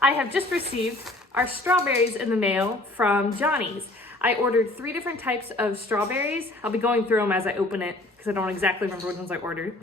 I have just received our strawberries in the mail from Johnny's. I ordered 3 different types of strawberries. I'll be going through them as I open it because I don't exactly remember which ones I ordered.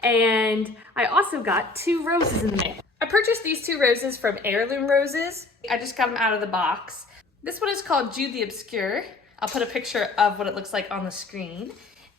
And I also got 2 roses in the mail. I purchased these 2 roses from Heirloom Roses. I just got them out of the box. This one is called Jude the Obscure. I'll put a picture of what it looks like on the screen.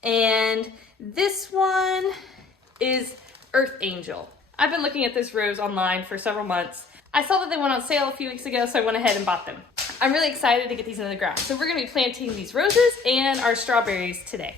And this one is Earth Angel. I've been looking at this rose online for several months. I saw that they went on sale a few weeks ago, so I went ahead and bought them. I'm really excited to get these into the ground. So we're gonna be planting these roses and our strawberries today.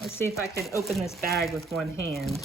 Let's see if I can open this bag with one hand.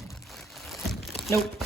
Nope,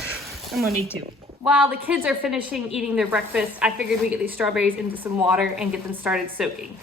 I'm gonna need 2. While the kids are finishing eating their breakfast, I figured we'd get these strawberries into some water and get them started soaking.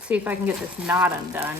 See if I can get this knot undone.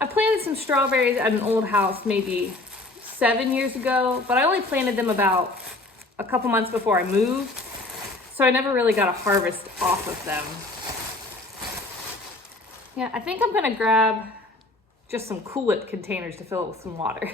I planted some strawberries at an old house maybe 7 years ago, but I only planted them about a couple months before I moved, so I never really got a harvest off of them. Yeah, I think I'm gonna grab just some Cool Whip containers to fill it with some water.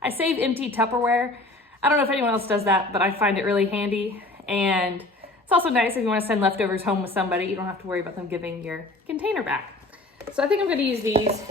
I save empty Tupperware. I don't know if anyone else does that, but I find it really handy. And it's also nice if you want to send leftovers home with somebody, you don't have to worry about them giving your container back. So I think I'm gonna use these.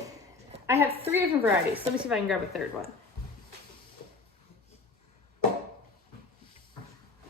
I have 3 different varieties. Let me see if I can grab a 3rd one.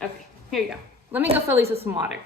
Okay, here you go. Let me go fill these with some water.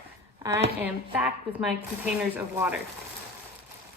I am back with my containers of water.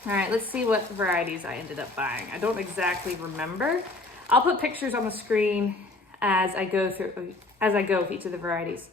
All right, let's see what varieties I ended up buying. I don't exactly remember. I'll put pictures on the screen as I go with each of the varieties.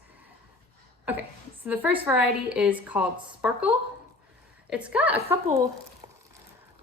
Okay, so the first variety is called Sparkle. It's got a couple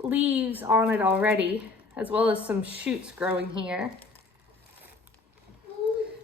leaves on it already, as well as some shoots growing here.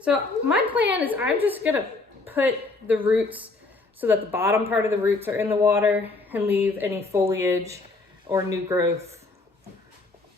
So my plan is I'm just gonna put the roots so that the bottom part of the roots are in the water and leave any foliage or new growth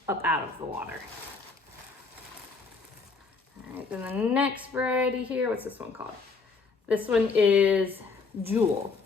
up out of the water. All right, then the next variety here, what's this one called? This one is Jewel.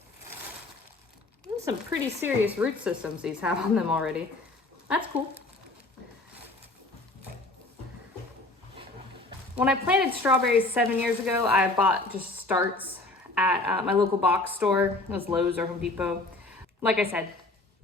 Some pretty serious root systems these have on them already. That's cool. When I planted strawberries 7 years ago, I bought just starts at my local box store. It was Lowe's or Home Depot. Like I said,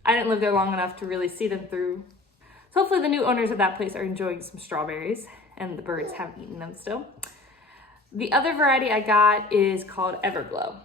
I didn't live there long enough to really see them through. So hopefully the new owners of that place are enjoying some strawberries and the birds haven't eaten them still. The other variety I got is called Everglow.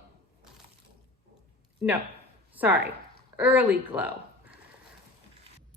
No, sorry, Earliglow.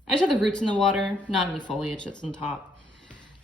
I just have the roots in the water, not any foliage that's on top,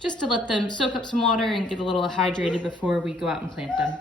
just to let them soak up some water and get a little hydrated before we go out and plant them.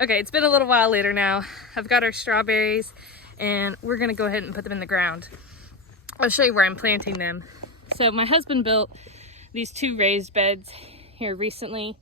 Okay, it's been a little while later now. I've got our strawberries and we're gonna go ahead and put them in the ground. I'll show you where I'm planting them. So my husband built these 2 raised beds here recently,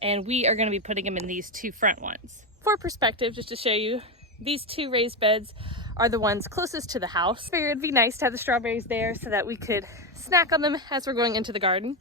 and we are gonna be putting them in these 2 front ones. For perspective, just to show you, these 2 raised beds are the ones closest to the house. Figured it'd be nice to have the strawberries there so that we could snack on them as we're going into the garden.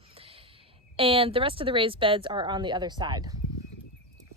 And the rest of the raised beds are on the other side.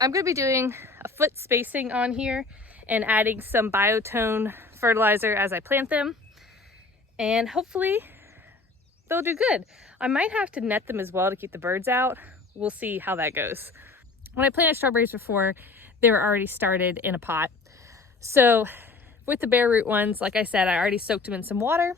I'm gonna be doing a foot spacing on here and adding some biotone fertilizer as I plant them. And hopefully they'll do good. I might have to net them as well to keep the birds out. We'll see how that goes. When I planted strawberries before, they were already started in a pot. So with the bare root ones, like I said, I already soaked them in some water,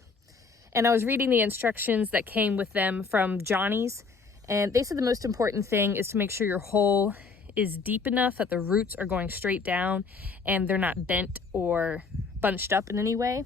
and I was reading the instructions that came with them from Johnny's, and they said the most important thing is to make sure your hole is deep enough that the roots are going straight down and they're not bent or bunched up in any way.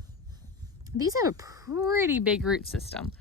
These have a pretty big root system,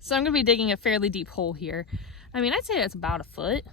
so I'm going to be digging a fairly deep hole here. I mean, I'd say that's about a foot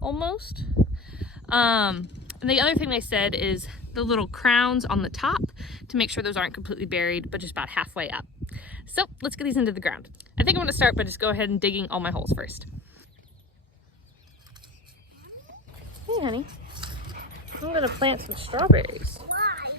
almost. And the other thing they said is the little crowns on the top to make sure those aren't completely buried, but just about halfway up. So let's get these into the ground. I think I'm going to start by just go ahead and digging all my holes first. Hey honey, I'm going to plant some strawberries. Why?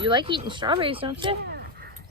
You like eating strawberries, don't you?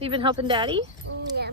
You been helping Daddy? Yeah.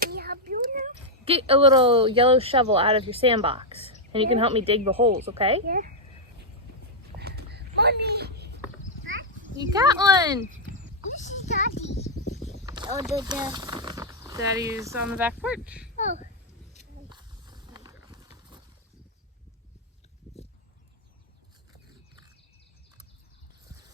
Can I help you now? Get a little yellow shovel out of your sandbox and you can help me dig the holes, okay? Yeah. Mommy. You got one. This is Daddy. Oh, the. Daddy's on the back porch. Oh.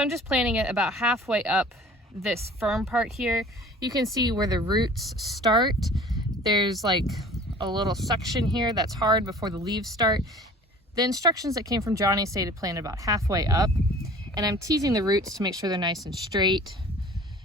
So I'm just planting it about halfway up this firm part here. You can see where the roots start. There's like a little section here that's hard before the leaves start. The instructions that came from Johnny say to plant about halfway up, and I'm teasing the roots to make sure they're nice and straight,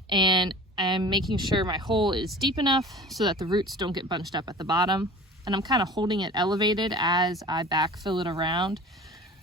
and I'm making sure my hole is deep enough so that the roots don't get bunched up at the bottom, and I'm kind of holding it elevated as I backfill it around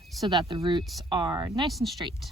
so that the roots are nice and straight.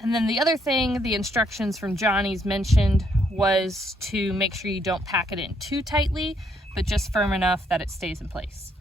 And then the other thing the instructions from Johnny's mentioned was to make sure you don't pack it in too tightly, but just firm enough that it stays in place.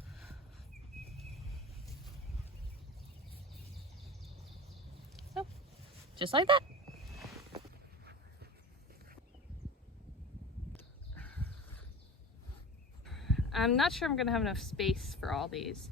So, just like that. I'm not sure I'm gonna have enough space for all these.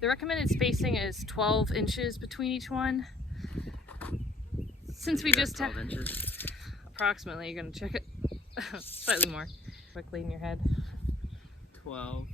The recommended spacing is 12 inches between each one. Since we just have 12 inches. Approximately, you're gonna check it. Slightly more. Quickly in your head. 12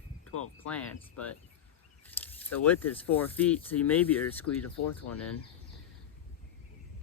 plants, but the width is 4 feet, so you may be able to squeeze a fourth one in.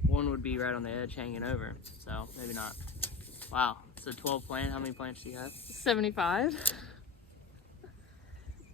One would be right on the edge hanging over, so maybe not. Wow, so 12 plants, how many plants do you have? 75.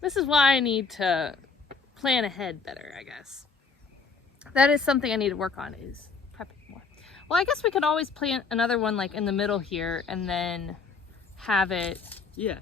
This is why I need to plan ahead better, I guess. That is something I need to work on, is prepping more. Well, I guess we could always plant another one like in the middle here and then have it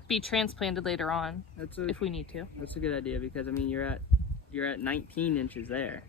be transplanted later on if we need to. That's a good idea, because I mean you're at 19 inches there.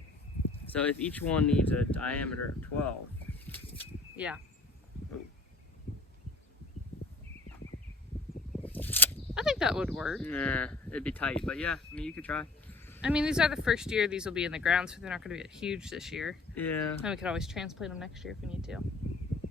So if each one needs a diameter of 12. Yeah. I think that would work. Nah, it'd be tight, but yeah, I mean you could try. I mean, these are the first year these will be in the ground, so they're not going to be huge this year. Yeah. And we could always transplant them next year if we need to.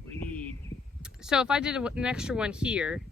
We need. So if I did an extra one here,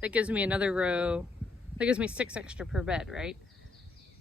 that gives me another row. That gives me 6 extra per bed, right?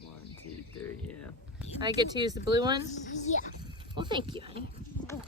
1, 2, 3, yeah. I get to use the blue one? Yeah. Well, thank you, honey.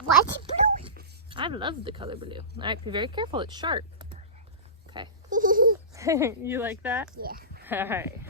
What's blue? I love the color blue. All right, be very careful. It's sharp. Okay. You like that? Yeah. All right.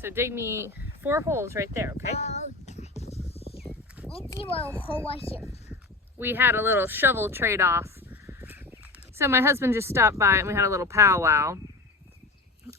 So dig me 4 holes right there, okay? Let's see what hole right here. We had a little shovel trade-off. So my husband just stopped by and we had a little powwow.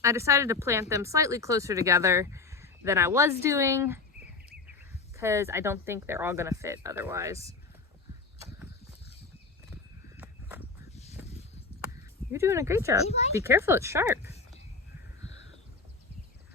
I decided to plant them slightly closer together than I was doing because I don't think they're all gonna fit otherwise. You're doing a great job. Be careful, it's sharp.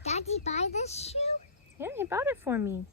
Daddy buy this shoe? Yeah, you bought it for me.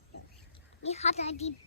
You had Daddy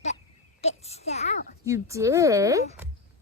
bits it out. You did?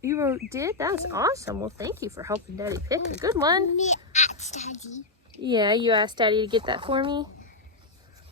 You did? That was awesome. Well, thank you for helping Daddy pick a good one. Me asked Daddy. Yeah, you asked Daddy to get that for me?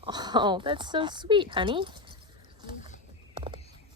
Oh, that's so sweet, honey.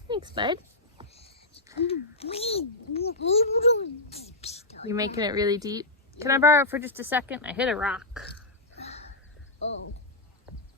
Thanks, bud. You're making it really deep. Can I borrow it for just a second? I hit a rock. Oh.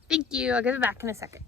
Thank you. I'll give it back in a second.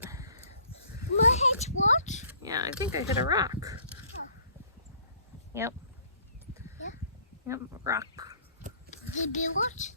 My head what? Yeah, I think I hit a rock. Yep. Yeah? Yep, a rock. Did you what?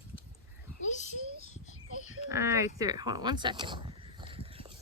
I threw it. Hold on 1 second.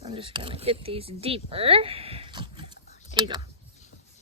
I'm just gonna get these deeper. There you go.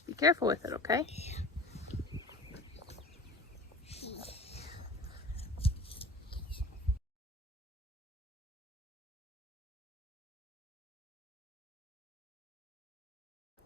Be careful with it, okay?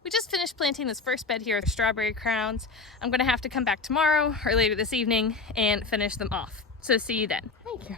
We just finished planting this first bed here of strawberry crowns. I'm gonna have to come back tomorrow or later this evening and finish them off. So see you then. Thank you.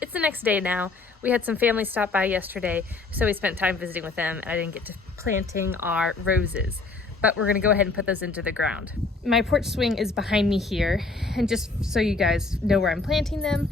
It's the next day now. We had some family stop by yesterday, so we spent time visiting with them, and I didn't get to planting our roses. But we're gonna go ahead and put those into the ground. My porch swing is behind me here, and just so you guys know where I'm planting them,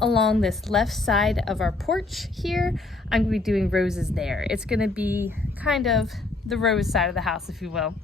along this left side of our porch here, I'm gonna be doing roses there. It's gonna be kind of the rose side of the house, if you will.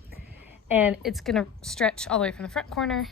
And it's gonna stretch all the way from the front corner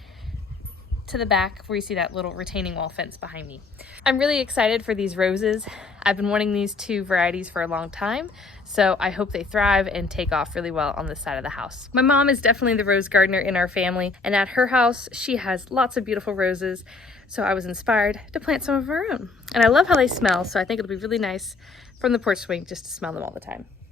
to the back where you see that little retaining wall fence behind me. I'm really excited for these roses. I've been wanting these 2 varieties for a long time, so I hope they thrive and take off really well on this side of the house. My mom is definitely the rose gardener in our family, and at her house, she has lots of beautiful roses, so I was inspired to plant some of our own. And I love how they smell, so I think it'll be really nice from the porch swing just to smell them all the time.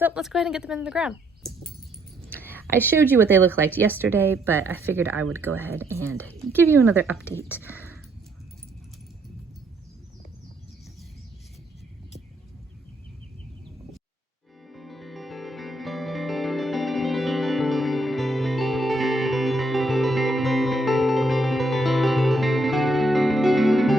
So let's go ahead and get them in the ground. I showed you what they looked like yesterday, but I figured I would go ahead and give you another update.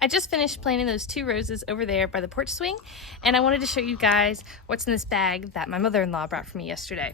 I just finished planting those 2 roses over there by the porch swing, and I wanted to show you guys what's in this bag that my mother-in-law brought for me yesterday.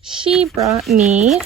She brought me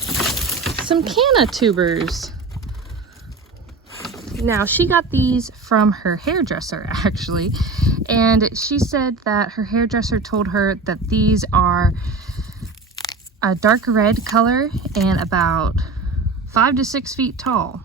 some canna tubers. Now, she got these from her hairdresser, actually, and she said that her hairdresser told her that these are a dark red color and about 5 to 6 feet tall.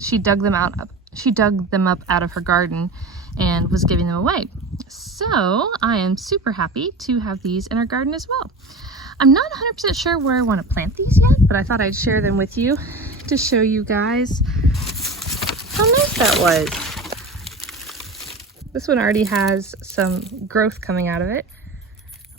She dug them up out of her garden and was giving them away. So I am super happy to have these in our garden as well. I'm not 100% sure where I want to plant these yet, but I thought I'd share them with you to show you guys how nice that was. This one already has some growth coming out of it.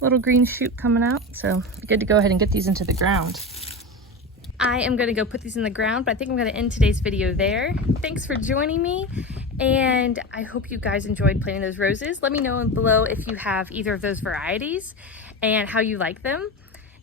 A little green shoot coming out, so good to go ahead and get these into the ground. I am going to go put these in the ground, but I think I'm going to end today's video there. Thanks for joining me, and I hope you guys enjoyed planting those roses. Let me know below if you have either of those varieties and how you like them,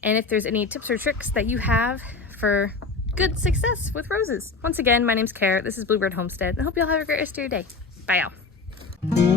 and if there's any tips or tricks that you have for good success with roses. Once again, my name's Cara. This is Bluebird Homestead, and I hope you all have a great rest of your day. Bye, y'all.